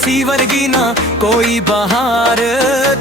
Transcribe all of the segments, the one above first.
ਹੱਸੀ ਵਰਗੀ ਨਾ ਕੋਈ ਬਹਾਰ,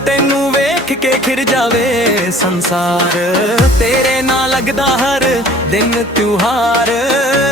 ਤੈਨੂੰ ਵੇਖ ਕੇ ਖਿਰ ਜਾਵੇ ਸੰਸਾਰ। ਤੇਰੇ ਨਾਲ ਲੱਗਦਾ ਹਰ ਦਿਨ ਤਿਉਹਾਰ,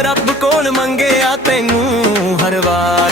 ਰੱਬ ਕੋਲ ਮੰਗਿਆ ਤੈਨੂੰ ਹਰ ਵਾਰ।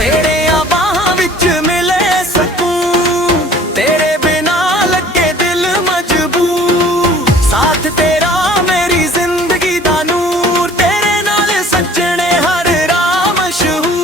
ਤੇਰੀਆਂ ਬਾਹਾਂ ਵਿੱਚ ਮਿਲੇ ਸਕੂਨ, ਤੇਰੇ ਬਿਨਾ ਲੱਗੇ ਦਿਲ ਮਜਬੂਰ। ਸਾਥ ਤੇਰਾ ਮੇਰੀ ਜ਼ਿੰਦਗੀ ਦਾ ਨੂਰ, ਤੇਰੇ ਨਾਲ ਸੱਜਣੇ ਹਰ ਰਾਹ ਮਸ਼ਹੂਰ।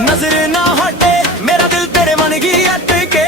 ਨਜ਼ਰ ਨਾ ਹਟੇ ਮੇਰਾ ਦਿਲ ਤੇਰੇ ਮਨ ਕੀ ਅਟਕੇ,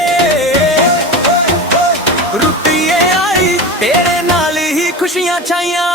ਰੁੱਤੀਏ ਆਈ ਤੇਰੇ ਨਾਲ ਹੀ ਖੁਸ਼ੀਆਂ ਛਾਈਆਂ।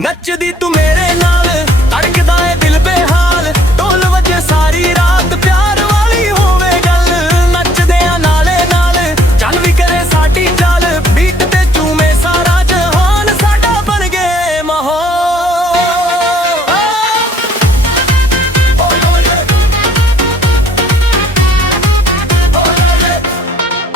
ਨੱਚਦੀ ਤੂੰ ਮੇਰੇ ਨਾਲ, ਧੜਕਦਾ ਏ ਦਿਲ ਬੇਹਾਲ, ਢੋਲ ਵੱਜੇ ਸਾਰੀ ਰਾਤ ਪਿਆਰ ਵਾਲੀ ਹੋਵੇ ਗੱਲ। ਨੱਚਦਿਆਂ ਨਾਲੇ ਨਾਲ ਚੱਲ ਵੀ ਕਰੇ ਸਾਡੀ ਚਾਲ, ਬੀਟ ਤੇ ਝੂਮੇ ਸਾਰਾ ਜਹਾਨ, ਸਾਡਾ ਬਣ ਗਏ ਮਾਹੌਲ।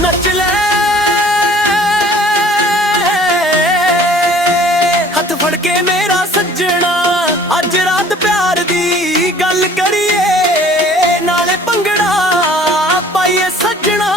ਨੱਚ ਲੈ ਹੱਥ ਫੜ ਕੇ ਮੇਰਾ ਸੱਜਣਾ, ਅੱਜ ਰਾਤ ਪਿਆਰ ਦੀ ਗੱਲ ਕਰੀਏ, ਨਾਲੇ ਭੰਗੜਾ ਪਾਈਏ ਸੱਜਣਾ।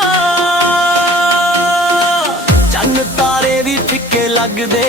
ਚੰਨ ਤਾਰੇ ਵੀ ਫਿੱਕੇ ਲੱਗਦੇ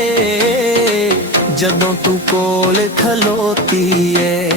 ਜਦੋਂ ਤੂੰ ਕੋਲ ਖਲੋਤੀ ਏ,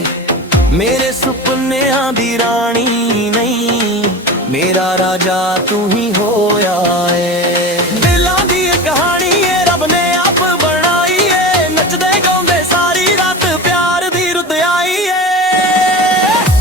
ਮੇਰੇ ਸੁਪਨਿਆਂ ਦੀ ਰਾਣੀ ਨਹੀਂ, ਮੇਰਾ ਰਾਜਾ ਤੂੰ ਹੀ ਹੋਇਆ ਏ। ਦਿਲਾਂ ਦੀ ਕਹਾਣੀ ਏ ਰੱਬ ਨੇ ਆਪ ਬਣਾਈ ਏ, ਨੱਚਦੇ ਗਾਉਂਦੇ ਸਾਰੀ ਰਾਤ ਪਿਆਰ ਦੀ ਰੁੱਤ ਆਈ ਏ।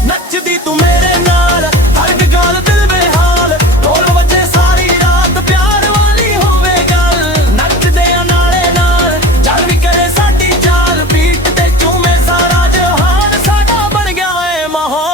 ਨੱਚਦੀ ਤੂੰ ਮੇਰੇ ਨਾਲ, ਧੜਕ ਗਾਲ ਦਿਲ ਬੇਹਾਲ, ਢੋਲ ਵੱਜੇ ਸਾਰੀ ਰਾਤ ਪਿਆਰ ਵਾਲੀ ਹੋਵੇ ਗੱਲ। ਨੱਚਦਿਆਂ ਨਾਲੇ ਨਾਲ ਚੱਲ ਵੀ ਕਰੇ ਸਾਡੀ ਚਾਲ, ਬੀਟ ਤੇ ਝੂਮੇ ਸਾਰਾ ਜਹਾਨ, ਸਾਡਾ ਬਣ ਗਿਆ ਏ ਮਾਹੌਲ।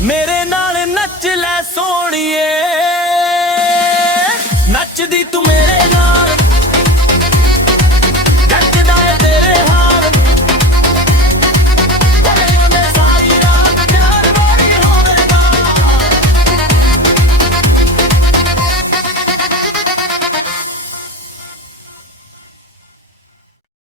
ਮੇਰੇ ਨਾਲ ਨੱਚ ਲੈ ਸੋਹਣੀਏ, ਨੱਚਦੀ ਤੂੰ ਮੇਰੇ ਨਾਲ, ਜੱਜਦਾ ਏ ਤੇਰੇ ਹਾਲ, ਬੋਲੇ ਸਾਰੀ ਰਾਤ ਪਿਆਰ ਵਾਲੀ ਹੋਵੇਗਾ।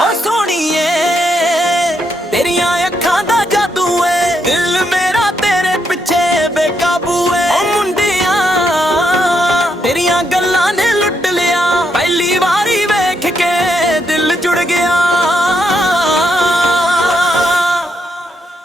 ਓ ਸੋਹਣੀਏ ਤੇਰੀਆਂ ਅੱਖਾਂ ਦਾ ਜਾਦੂ ਏ, ਦਿਲ ਮੇਰਾ ਤੇਰੇ ਪਿੱਛੇ ਬੇਕਾਬੂ ਏ। ਓ ਮੁੰਡਿਆਂ ਤੇਰੀਆਂ ਗੱਲਾਂ ਨੇ ਲੁੱਟ ਲਿਆ, ਪਹਿਲੀ ਵਾਰੀ ਵੇਖ ਕੇ ਦਿਲ ਜੁੜ ਗਿਆ।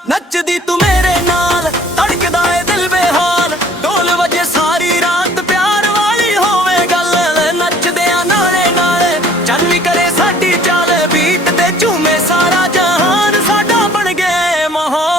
ਨੱਚਦੀ ਤੂੰ ਮੇਰੇ ਨਾਲ, ਧੜਕਦਾ ਏ ਦਿਲ ਬੇਹਾਲ, ਢੋਲ ਵੱਜੇ ਸਾਰੀ ਰਾਤ ਪਿਆਰ ਵਾਲੀ ਹੋਵੇ ਗੱਲ। ਨੱਚਦਿਆਂ ਨਾਲੇ ਨਾਲੇ ਚੱਲ ਵੀ ਕਰੇ ਸਾਡੀ ਚਾਲ, ਬੀਟ ਤੇ ਝੂਮੇ ਸਾਰਾ ਜਹਾਨ, ਸਾਡਾ ਬਣ ਗਏ ਮਾਹੌਲ।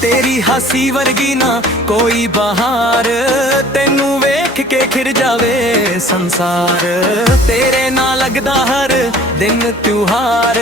ਤੇਰੀ ਹੱਸੀ ਵਰਗੀ ਨਾ ਕੋਈ ਬਹਾਰ, ਤੈਨੂੰ ਵੇਖ ਕੇ ਖਿਰ ਜਾਵੇ ਸੰਸਾਰ। ਤੇਰੇ ਨਾਲ ਲੱਗਦਾ ਹਰ ਦਿਨ ਤਿਉਹਾਰ,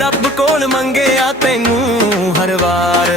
ਰੱਬ ਕੋਲ ਮੰਗਿਆ ਤੈਨੂੰ ਹਰ ਵਾਰ।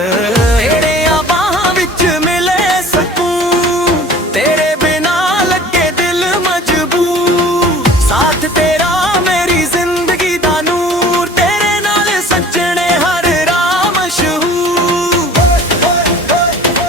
ਤੇਰੀਆਂ ਬਾਹਾਂ ਵਿੱਚ ਮਿਲੇ ਸਕੂਨ, ਤੇਰੇ ਬਿਨਾ ਲੱਗੇ ਦਿਲ ਮਜਬੂਰ। ਸਾਥ ਤੇਰਾ ਮੇਰੀ ਜ਼ਿੰਦਗੀ ਦਾ ਨੂਰ, ਤੇਰੇ ਨਾਲ ਸੱਜਣੇ ਹਰ ਰਾਹ ਮਸ਼ਹੂਰ।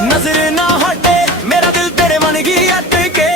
ਨਜ਼ਰ ਨਾ ਹਟੇ ਮੇਰਾ ਦਿਲ ਤੇਰੇ ਮਨ ਕੀ ਅਟਕੇ,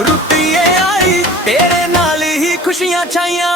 ਰੁੱਤੀਏ ਆਈ ਤੇਰੇ ਨਾਲ ਹੀ ਖੁਸ਼ੀਆਂ ਛਾਈਆਂ।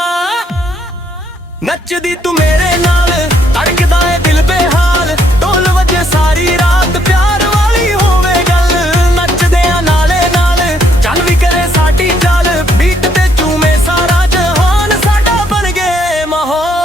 ਨੱਚਦੀ ਤੂੰ ਮੇਰੇ ਨਾਲ, ਧੜਕਦਾ ਏ ਦਿਲ ਬੇਹਾਲ, ਢੋਲ ਵੱਜੇ ਸਾਰੀ ਰਾਤ ਪਿਆਰ ਵਾਲੀ ਹੋਵੇ ਗੱਲ। ਨੱਚਦਿਆਂ ਨਾਲੇ ਨਾਲ ਚੱਲ ਵੀ ਕਰੇ ਸਾਡੀ ਚਾਲ, ਬੀਟ ਤੇ ਝੂਮੇ ਸਾਰਾ ਜਹਾਨ, ਸਾਡਾ ਬਣ ਗਏ ਮਾਹੌਲ।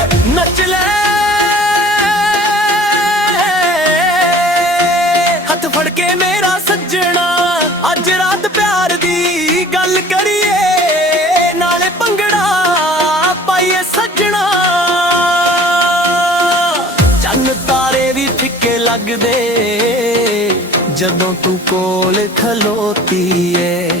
ਲੱਗਦੇ ਜਦੋਂ ਤੂੰ ਕੋਲ ਖਲੋਤੀ ਏ।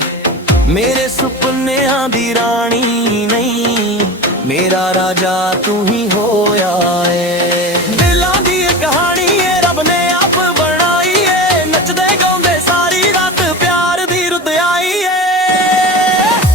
ਮੇਰੇ ਸੁਪਨਿਆਂ ਦੀ ਰਾਣੀ ਨਹੀਂ, ਮੇਰਾ ਰਾਜਾ ਤੂੰ ਹੀ ਹੋਇਆ ਏ। ਦਿਲਾਂ ਦੀ ਇਹ ਕਹਾਣੀ ਏ ਰੱਬ ਨੇ ਆਪ ਬਣਾਈ ਏ, ਨੱਚਦੇ ਗਾਉਂਦੇ ਸਾਰੀ ਰਾਤ ਪਿਆਰ ਦੀ ਰੁੱਤ ਆਈ ਏ।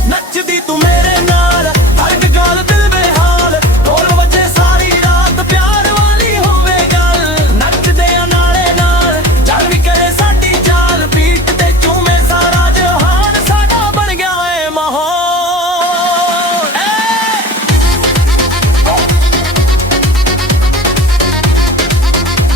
ਨੱਚਦੀ ਤੂੰ ਮੇਰੇ ਨਾਲ ਹਰ ਇੱਕ ਗੱਲ ਦਿਲ ਬੇਹਾਲ, ਢੋਲ ਵੱਜੇ ਸਾਰੀ ਰਾਤ ਪਿਆਰ ਵਾਲੀ ਹੋਵੇ ਗੱਲ। ਨੱਚਦੇ ਆ ਨਾਲੇ ਨਾਲ ਚੱਲ ਵੀ ਕਰੇ ਸਾਡੀ ਚਾਲ, ਬੀਟ ਤੇ ਝੂਮੇ ਸਾਰਾ ਜਹਾਨ, ਸਾਡਾ ਬਣ ਗਿਆ ਏ ਮਾਹੌਲ।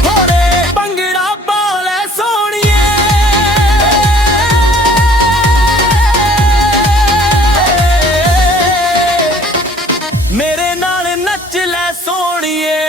ਹੋਰੇ ਭੰਗੜਾ ਪਾਲੇ ਸੋਹਣੀਏ, ਮੇਰੇ ਨਾਲ ਨੱਚ ਲੈ ਸੋਹਣੀਏ।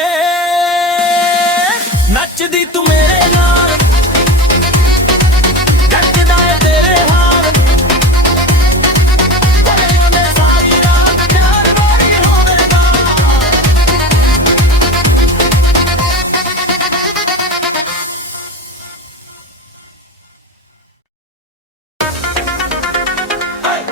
ਨੱਚਦੀ ਤੂੰ ਮੇਰੇ ਨਾਲ, ਜੱਜਦਾ ਏ ਤੇਰੇ ਹਾਲ, ਬਣੇ ਸਾਰੀ ਰਾਤ ਪਿਆਰ ਵਾਲੀ ਹੋਵੇਗਾ।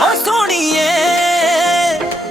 ਓ ਸੋਹਣੀਏ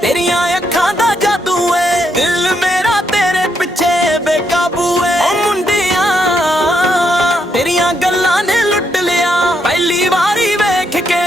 ਤੇਰੀਆਂ ਅੱਖਾਂ ਦਾ ਜਾਦੂ ਏ, ਦਿਲ ਮੇਰਾ ਤੇਰੇ ਪਿੱਛੇ ਬੇਕਾਬੂ ਏ। ਓ ਮੁੰਡਿਆਂ ਤੇਰੀਆਂ ਗੱਲਾਂ ਨੇ ਲੁੱਟ ਲਿਆ, ਪਹਿਲੀ ਵਾਰੀ ਵੇਖ ਕੇ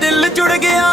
ਦਿਲ ਜੁੜ ਗਿਆ।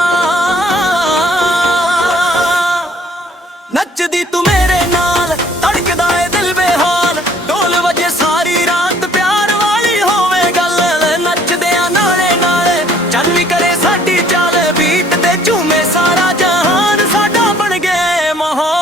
ਨੱਚਦੀ ਤੂੰ ਮੇਰੇ ਨਾਲ ਧੜਕਦਾ ਏ ਦਿਲ ਬੇਹਾਲ, ਢੋਲ ਵਜੇ ਸਾਰੀ ਰਾਤ ਪਿਆਰ ਵਾਲੀ ਹੋਵੇ ਗੱਲ। ਨੱਚਦੇ ਆ ਨਾਲੇ ਨਾਲੇ ਚੱਲ ਵੀ ਕਰੇ ਸਾਡੀ ਚਾਲ, ਬੀਟ ਤੇ ਝੂਮੇ ਸਾਰਾ ਜਹਾਨ, ਸਾਡਾ ਬਣ ਗਿਆ ਮਾਹੌਲ।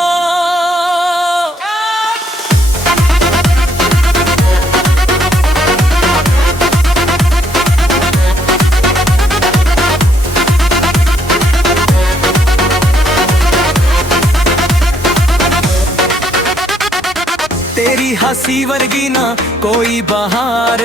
ਤੇਰੀ ਹਾਸੀ ਵਰਗੀ ਨਾ ਕੋਈ ਬਹਾਰ,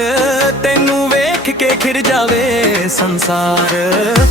ਤੈਨੂੰ ਵੇਖ ਕੇ ਖਿੜ ਜਾਵੇ ਸੰਸਾਰ।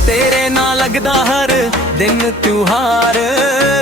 ਤੇਰੇ ਨਾਲ ਲੱਗਦਾ ਹਰ ਦਿਨ ਤਿਉਹਾਰ,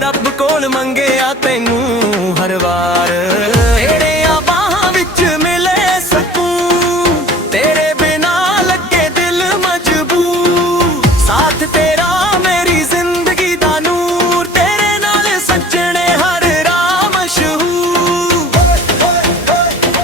ਰੱਬ ਕੋਲ ਮੰਗਿਆ ਤੈਨੂੰ ਹਰ ਵਾਰ। ਤੇਰੀਆਂ ਬਾਹਾਂ ਵਿੱਚ ਮਿਲੇ ਸਕੂਨ, ਤੇਰੇ ਬਿਨਾ ਲੱਗੇ ਦਿਲ ਮਜਬੂਰ। ਸਾਥ ਤੇਰਾ ਮੇਰੀ ਜ਼ਿੰਦਗੀ ਦਾ ਨੂਰ, ਤੇਰੇ ਨਾਲ ਸੱਜਣੇ ਹਰ ਰਾਹ ਮਸ਼ਹੂਰ।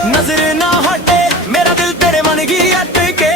ਨਜ਼ਰ ਨਾ ਹਟੇ ਮੇਰਾ ਦਿਲ ਤੇਰੇ ਮਨ ਕੀ ਅਟਕੇ,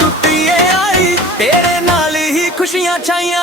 ਰੁੱਤੀਏ ਆਈ ਤੇਰੇ ਨਾਲ ਹੀ ਖੁਸ਼ੀਆਂ ਛਾਈਆਂ।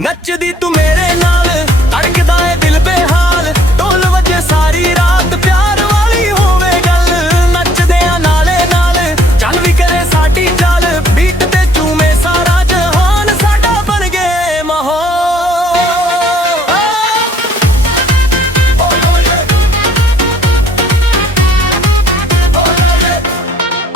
ਨੱਚਦੀ ਤੂੰ ਮੇਰੇ ਨਾਲ ਧੜਕਦਾ ਏ ਦਿਲ ਬੇਹਾਲ, ਢੋਲ ਵਜੇ ਸਾਰੀ ਰਾਤ ਪਿਆਰ ਵਾਲੀ ਹੋਵੇ ਗੱਲ। ਨੱਚਦੇ ਆ ਨਾਲੇ ਨਾਲ ਚੱਲ ਵੀ ਕਰੇ ਸਾਡੀ ਚਾਲ, ਬੀਟ ਤੇ ਝੂਮੇ ਸਾਰਾ ਜਹਾਨ, ਸਾਡਾ ਬਣ ਗਿਆ ਮਾਹੌਲ।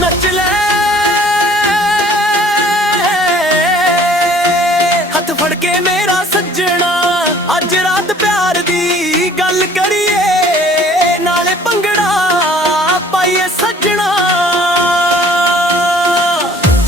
ਨੱਚ ਲੈ ਹੱਥ ਫੜ ਕੇ ਮੇਰਾ ਸੱਜਣਾ, ਅੱਜ ਰਾਤ ਪਿਆਰ ਦੀ ਗੱਲ ਕਰੀਏ, ਨਾਲੇ ਭੰਗੜਾ ਪਾਈਏ ਸੱਜਣਾ।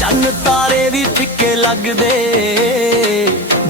ਚੰਨ ਤਾਰੇ ਵੀ ਫਿੱਕੇ ਲੱਗਦੇ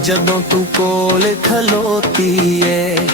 ਜਦੋਂ ਤੂੰ ਕੋਲ ਖਲੋਤੀ ਏ।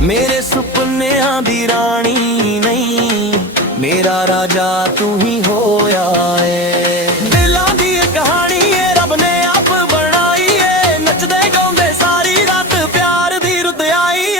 ਮੇਰੇ ਸੁਪਨਿਆਂ ਦੀ ਰਾਣੀ ਨਹੀਂ, ਮੇਰਾ ਰਾਜਾ ਤੂੰ ਹੀ ਹੋਇਆ ਏ। ਦਿਲਾਂ ਦੀ ਇਹ ਕਹਾਣੀ ਏ ਰੱਬ ਨੇ ਆਪ ਬਣਾਈ ਏ, ਨੱਚਦੇ ਗਾਉਂਦੇ ਸਾਰੀ ਰਾਤ ਪਿਆਰ ਦੀ ਰੁੱਤ ਆਈ ਏ।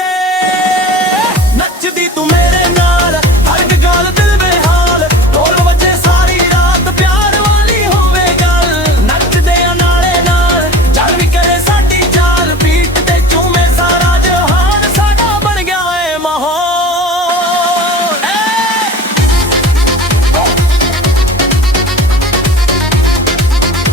ਨੱਚਦੀ ਤੂੰ ਮੇਰੇ ਨਾਲ ਹਰ ਇੱਕ ਗੱਲ ਦਿਲ ਬੇਹਾਲ, ਢੋਲ ਵੱਜੇ ਸਾਰੀ ਰਾਤ ਪਿਆਰ ਵਾਲੀ ਹੋਵੇ ਗੱਲ। ਨੱਚਦੇ ਆ ਨਾਲੇ ਨਾਲ ਚੱਲ ਵੀ ਕਰੇ ਸਾਡੀ ਚਾਲ, ਬੀਟ ਤੇ ਝੂਮੇ ਸਾਰਾ ਜਹਾਨ, ਸਾਡਾ ਬਣ ਗਿਆ ਏ ਮਾਹੌਲ।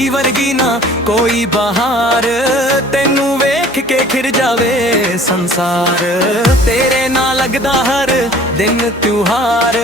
ਹੱਸੀ ਵਰਗੀ ਨਾ ਕੋਈ ਬਹਾਰ, ਤੈਨੂੰ ਵੇਖ ਕੇ ਖਿਰ ਜਾਵੇ ਸੰਸਾਰ। ਤੇਰੇ ਨਾਲ ਲੱਗਦਾ ਹਰ ਦਿਨ ਤਿਉਹਾਰ,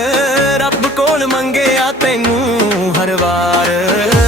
ਰੱਬ ਕੋਲ ਮੰਗਿਆ ਤੈਨੂੰ ਹਰ ਵਾਰ।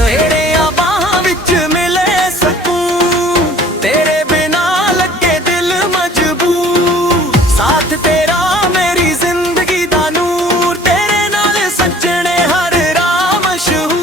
ਤੇਰੀਆਂ ਬਾਹਾਂ ਵਿੱਚ ਮਿਲੇ ਸਕੂਨ, ਤੇਰੇ ਬਿਨਾ ਲੱਗੇ ਦਿਲ ਮਜਬੂਰ। ਸਾਥ ਤੇਰਾ ਮੇਰੀ ਜ਼ਿੰਦਗੀ ਦਾ ਨੂਰ, ਤੇਰੇ ਨਾਲ ਸੱਜਣੇ ਹਰ ਰਾਹ ਮਸ਼ਹੂਰ।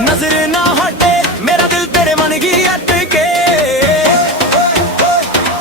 ਨਜ਼ਰ ਨਾ ਹਟੇ ਮੇਰਾ ਦਿਲ ਤੇਰੇ ਮਨ ਕੀ ਅਟਕੇ,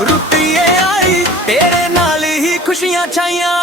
ਰੁੱਤੀਏ ਆਈ ਤੇਰੇ ਨਾਲ ਹੀ ਖੁਸ਼ੀਆਂ ਛਾਈਆਂ।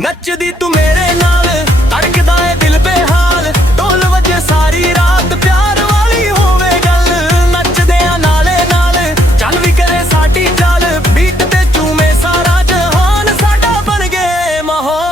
ਨੱਚਦੀ ਤੂੰ ਮੇਰੇ ਨਾਲ, ਧੜਕਦਾ ਏ ਦਿਲ ਬੇਹਾਲ, ਢੋਲ ਵੱਜੇ ਸਾਰੀ ਰਾਤ ਪਿਆਰ ਵਾਲੀ ਹੋਵੇ ਗੱਲ। ਨੱਚਦਿਆਂ ਨਾਲੇ ਨਾਲ ਚੱਲ ਵੀ ਕਰੇ ਸਾਡੀ ਚਾਲ, ਬੀਟ ਤੇ ਝੂਮੇ ਸਾਰਾ ਜਹਾਨ, ਸਾਡਾ ਬਣ ਗਏ ਮਾਹੌਲ।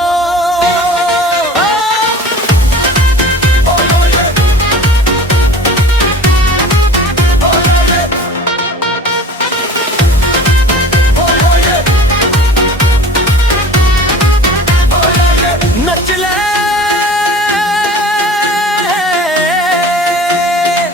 ਨੱਚ ਲੈ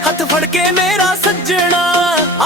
ਹੱਥ ਫੜ ਕੇ ਮੇਰਾ ਸੱਜਣਾ,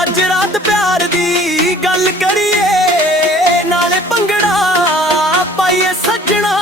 ਅੱਜ ਰਾਤ ਪਿਆਰ ਦੀ ਗੱਲ ਕਰੀਏ, ਨਾਲੇ ਭੰਗੜਾ ਪਾਈਏ ਸੱਜਣਾ।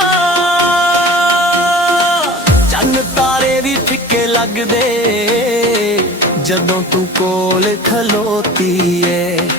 ਚੰਨ ਤਾਰੇ ਵੀ ਫਿੱਕੇ ਲੱਗਦੇ ਜਦੋਂ ਤੂੰ ਕੋਲ ਖਲੋਤੀ ਏ।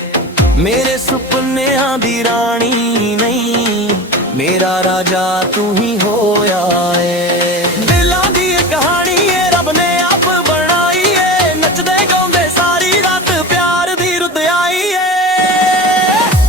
ਮੇਰੇ ਸੁਪਨਿਆਂ ਦੀ ਰਾਣੀ ਨਹੀਂ, ਮੇਰਾ ਰਾਜਾ ਤੂੰ ਹੀ ਹੋਇਆ ਏ। ਦਿਲਾਂ ਦੀ ਇਹ ਕਹਾਣੀ ਏ ਰੱਬ ਨੇ ਆਪ ਬਣਾਈ ਏ, ਨੱਚਦੇ ਗਾਉਂਦੇ ਸਾਰੀ ਰਾਤ ਪਿਆਰ ਦੀ ਰੁੱਤ ਆਈ ਏ।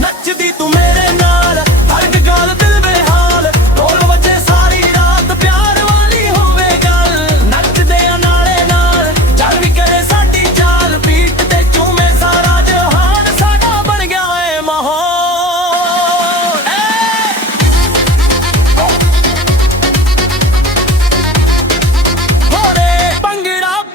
ਨੱਚਦੀ ਤੂੰ ਮੇਰੇ ਨਾਲ, ਹਰ ਗੱਲ ਦਿਲ ਬੇਹਾਲ, ਢੋਲ ਵੱਜੇ ਸਾਰੀ ਰਾਤ ਪਿਆਰ ਵਾਲੀ ਹੋਵੇ ਗੱਲ। ਨੱਚਦਿਆਂ ਨਾਲੇ ਨਾਲ ਚੱਲ ਵੀ ਕਰੇ ਸਾਡੀ ਚਾਲ, ਬੀਟ ਤੇ ਝੂਮੇ ਸਾਰਾ ਜਹਾਨ, ਸਾਡਾ ਬਣ ਗਿਆ ਏ ਮਾਹੌਲ।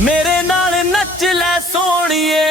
ਮੇਰੇ ਨਾਲ ਨੱਚ ਲੈ ਸੋਹਣੀਏ,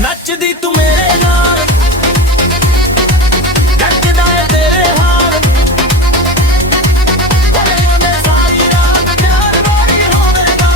ਨੱਚਦੀ ਤੂੰ ਮੇਰੇ ਨਾਲ, ਗੱਜਦਾ ਏ ਤੇਰੇ ਹਾਲ, ਬੋਲੇ ਸਾਰੀ ਰਾਤ ਪਿਆਰ ਵਾਲੀ ਹੋਵੇਗਾ।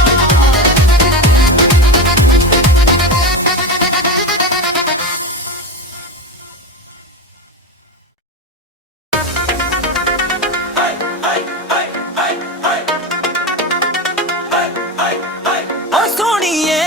ਓ ਸੋਹਣੀਏ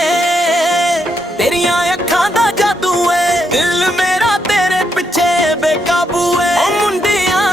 ਤੇਰੀਆਂ ਅੱਖਾਂ ਦਾ ਜਾਦੂ ਏ, ਦਿਲ ਮੇਰਾ ਤੇਰੇ ਪਿੱਛੇ ਬੇਕਾਬੂ ਏ। ਓ ਮੁੰਡਿਆਂ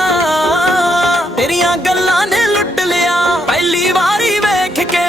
ਤੇਰੀਆਂ ਗੱਲਾਂ ਨੇ ਲੁੱਟ ਲਿਆ, ਪਹਿਲੀ ਵਾਰੀ ਵੇਖ ਕੇ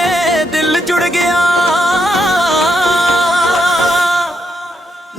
ਦਿਲ ਜੁੜ ਗਿਆ।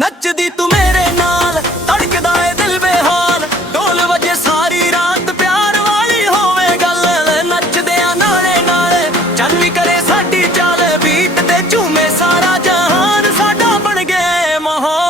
ਨੱਚਦੀ ਤੂੰ ਮੇਰੇ ਨਾਲ, ਧੜਕਦਾ ਏ ਦਿਲ ਬੇਹਾਲ, ਢੋਲ ਵੱਜੇ ਸਾਰੀ ਰਾਤ ਪਿਆਰ ਵਾਲੀ ਹੋਵੇ ਗੱਲ। ਨੱਚਦਿਆਂ ਨਾਲੇ ਨਾਲ ਚੱਲ ਵੀ ਕਰੇ ਸਾਡੀ ਚਾਲ, ਬੀਟ ਤੇ ਝੂਮੇ ਸਾਰਾ ਜਹਾਨ, ਸਾਡਾ ਬਣ ਗਏ ਮਾਹੌਲ।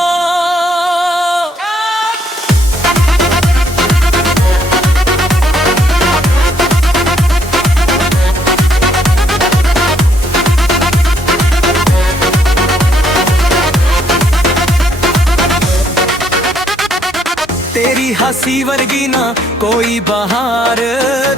ਤੇਰੀ ਹੱਸੀ ਵਰਗੀ ਨਾ ਕੋਈ ਬਹਾਰ,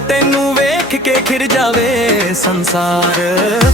ਤੈਨੂੰ ਵੇਖ ਕੇ ਖਿਰ ਜਾਵੇ ਸੰਸਾਰ।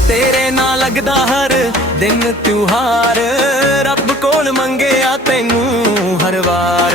ਤੇਰੇ ਨਾਲ ਲੱਗਦਾ ਹਰ ਦਿਨ ਤਿਉਹਾਰ, ਰੱਬ ਕੋਲ ਮੰਗਿਆ ਤੈਨੂੰ ਹਰ ਵਾਰ।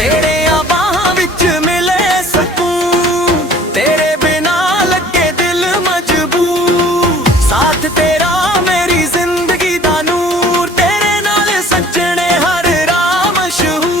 ਤੇਰੀਆਂ ਬਾਹਾਂ ਵਿੱਚ ਮਿਲੇ ਸਕੂਨ, ਤੇਰੇ ਬਿਨਾ ਲੱਗੇ ਦਿਲ ਮਜਬੂਰ। ਸਾਥ ਤੇਰਾ ਮੇਰੀ ਜ਼ਿੰਦਗੀ ਦਾ ਨੂਰ, ਤੇਰੇ ਨਾਲ ਸੱਜਣੇ ਹਰ ਰਾਹ ਮਸ਼ਹੂਰ।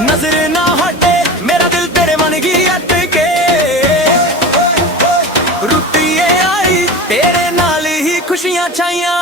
ਨਜ਼ਰ ਨਾ ਹਟੇ ਮੇਰਾ ਦਿਲ ਤੇਰੇ ਮਨ ਕੀ ਅਟਕੇ, ਰੁੱਤੀਏ ਆਈ ਤੇਰੇ ਨਾਲ ਹੀ ਖੁਸ਼ੀਆਂ ਛਾਈਆਂ।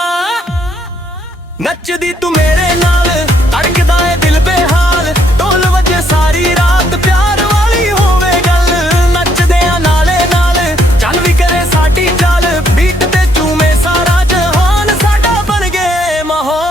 ਨੱਚਦੀ ਤੂੰ ਮੇਰੇ ਨਾਲ, ਧੜਕਦਾ ਏ ਦਿਲ ਬੇਹਾਲ, ਢੋਲ ਵੱਜੇ ਸਾਰੀ ਰਾਤ ਪਿਆਰ ਵਾਲੀ ਹੋਵੇ ਗੱਲ। ਨੱਚਦਿਆਂ ਨਾਲੇ ਨਾਲ ਚੱਲ ਵੀ ਕਰੇ ਸਾਡੀ ਚਾਲ, ਬੀਟ ਤੇ ਝੂਮੇ ਸਾਰਾ ਜਹਾਨ, ਸਾਡਾ ਬਣ ਗਏ ਮਾਹੌਲ।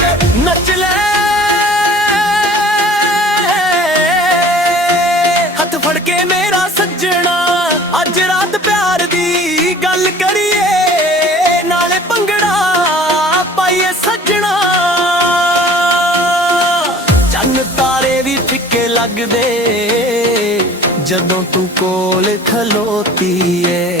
ਲੱਗਦੇ ਜਦੋਂ ਤੂੰ ਕੋਲ ਖਲੋਤੀ ਏ।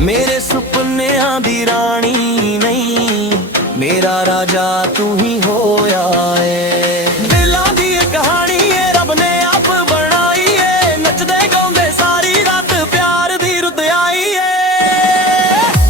ਮੇਰੇ ਸੁਪਨਿਆਂ ਦੀ ਰਾਣੀ ਨਹੀਂ, ਮੇਰਾ ਰਾਜਾ ਤੂੰ ਹੀ ਹੋਇਆ ਏ। ਦਿਲਾਂ ਦੀ ਇਹ ਕਹਾਣੀ ਏ ਰੱਬ ਨੇ ਆਪ ਬਣਾਈ ਏ, ਨੱਚਦੇ ਗਾਉਂਦੇ ਸਾਰੀ ਰਾਤ ਪਿਆਰ ਦੀ ਰੁੱਤ ਆਈ ਏ।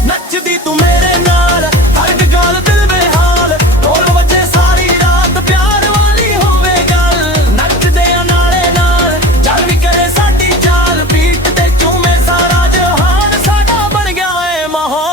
ਨੱਚਦੀ ਤੂੰ ਮੇਰੇ ਨਾਲ ਹਰ ਗੱਲ ਦਿਲ ਬੇਹਾਲ, ਢੋਲ ਵੱਜੇ ਸਾਰੀ ਰਾਤ ਪਿਆਰ ਵਾਲੀ ਹੋਵੇ ਗੱਲ। ਨੱਚਦੇ ਆ ਨਾਲੇ ਨਾਲ ਚੱਲ ਵੀ ਕਰੇ ਸਾਡੀ ਚਾਲ, ਬੀਟ ਤੇ ਝੂਮੇ ਸਾਰਾ ਜਹਾਨ, ਸਾਡਾ ਬਣ ਗਿਆ ਏ ਮਾਹੌਲ।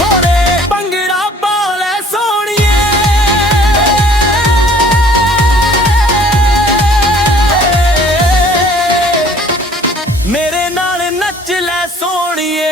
ਹੋਰੇ ਭੰਗੜਾ ਪਾ ਲੈ ਸੋਹਣੀਏ, ਮੇਰੇ ਨਾਲ ਨੱਚ ਲੈ ਸੋਹਣੀਏ।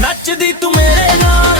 ਨੱਚਦੀ ਤੂੰ ਮੇਰੇ ਨਾਲ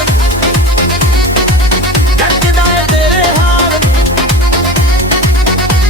ਜੱਜਦਾ ਏ ਤੇਰੇ ਹਾਲ,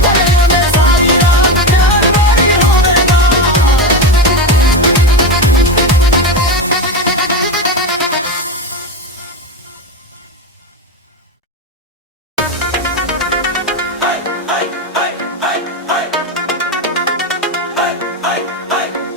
ਬੋਲੇ ਸਾਰੀ ਰਾਤ ਪਿਆਰ ਵਾਲੀ ਹੋਵੇਗਾ।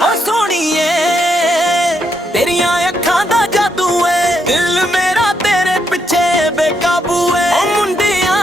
ਓ ਸੋਹਣੀਏ ਤੇਰੀਆਂ ਅੱਖਾਂ ਦਾ ਜਾਦੂ ਏ, ਦਿਲ ਮੇਰਾ ਤੇਰੇ ਪਿੱਛੇ ਬੇਕਾਬੂ ਏ। ਓ ਮੁੰਡਿਆਂ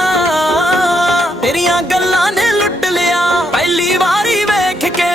ਤੇਰੀਆਂ ਗੱਲਾਂ ਨੇ ਲੁੱਟ ਲਿਆ, ਪਹਿਲੀ ਵਾਰੀ ਵੇਖ ਕੇ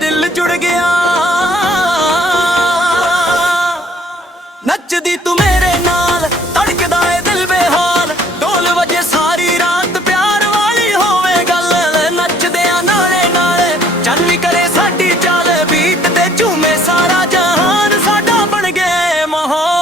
ਦਿਲ ਜੁੜ ਗਿਆ। ਨੱਚਦੀ ਤੂੰ ਮੇਰੇ ਨਾਲ ਧੜਕਦਾ ਏ ਦਿਲ ਬੇਹਾਲ, ਢੋਲ ਵਜੇ ਸਾਰੀ ਰਾਤ ਪਿਆਰ ਵਾਲੀ ਹੋਵੇ ਗੱਲ। ਨੱਚਦੇ ਆ ਨਾਲੇ ਨਾਲੇ ਚੱਲ ਵੀ ਕਰੇ ਸਾਡੀ ਚਾਲ, ਬੀਟ ਤੇ ਝੂਮੇ ਸਾਰਾ ਜਹਾਨ, ਸਾਡਾ ਬਣ ਗਿਆ ਮਾਹੌਲ।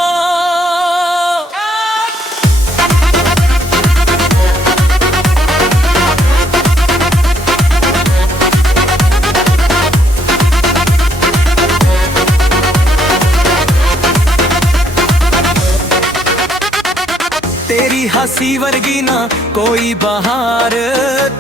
ਤੇਰੀ ਹੱਸੀ ਵਰਗੀ ਨਾ ਕੋਈ ਬਹਾਰ,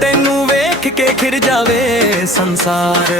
ਤੈਨੂੰ ਵੇਖ ਕੇ ਖਿਰ ਜਾਵੇ ਸੰਸਾਰ।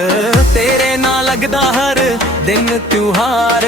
ਤੇਰੇ ਨਾਲ ਲੱਗਦਾ ਹਰ ਦਿਨ ਤਿਉਹਾਰ,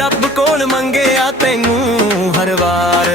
ਰੱਬ ਕੋਲ ਮੰਗਿਆ ਤੈਨੂੰ ਹਰ ਵਾਰ।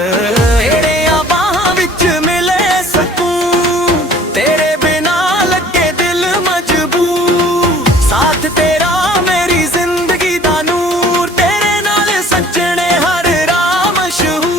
ਤੇਰੀਆਂ ਬਾਹਾਂ ਵਿੱਚ ਮਿਲੇ ਸਕੂਨ, ਤੇਰੇ ਬਿਨਾ ਲੱਗੇ ਦਿਲ ਮਜਬੂਰ। ਸਾਥ ਤੇਰਾ ਮੇਰੀ ਜ਼ਿੰਦਗੀ ਦਾ ਨੂਰ, ਤੇਰੇ ਨਾਲ ਸੱਜਣੇ ਹਰ ਰਾਹ ਮਸ਼ਹੂਰ।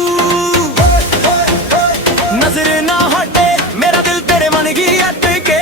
ਨਜ਼ਰ ਨਾ ਹਟੇ ਮੇਰਾ ਦਿਲ ਤੇਰੇ ਮਨ ਕੀ ਅਟਕੇ,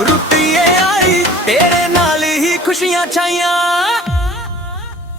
ਰੁੱਤੀਏ ਆਈ ਤੇਰੇ ਨਾਲ ਹੀ ਖੁਸ਼ੀਆਂ ਛਾਈਆਂ।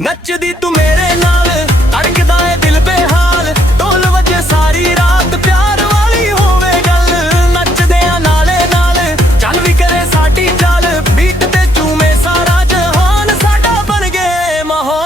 ਨੱਚਦੀ ਤੂੰ ਮੇਰੇ ਨਾਲ ਧੜਕਦਾ ਏ ਦਿਲ ਬੇਹਾਲ, ਢੋਲ ਵਜੇ ਸਾਰੀ ਰਾਤ ਪਿਆਰ ਵਾਲੀ ਹੋਵੇ ਗੱਲ। ਨੱਚਦੇ ਆ ਨਾਲੇ ਨਾਲ ਚੱਲ ਵੀ ਕਰੇ ਸਾਡੀ ਚਾਲ, ਬੀਟ ਤੇ ਝੂਮੇ ਸਾਰਾ ਜਹਾਨ, ਸਾਡਾ ਬਣ ਗਿਆ ਮਾਹੌਲ।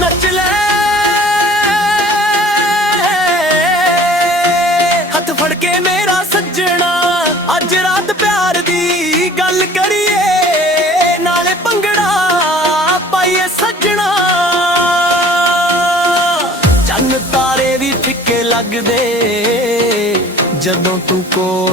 ਨੱਚ ਲੈ ਹੱਥ ਫੜ ਕੇ ਮੇਰਾ ਸੱਜਣਾ, ਅੱਜ ਰਾਤ ਪਿਆਰ ਦੀ ਗੱਲ ਕਰੀਏ, ਨਾਲੇ ਭੰਗੜਾ ਪਾਈਏ ਸੱਜਣਾ। ਚੰਨ ਤਾਰੇ ਵੀ ਫਿੱਕੇ ਲੱਗਦੇ ਜਦੋਂ ਤੂੰ ਕੋਲ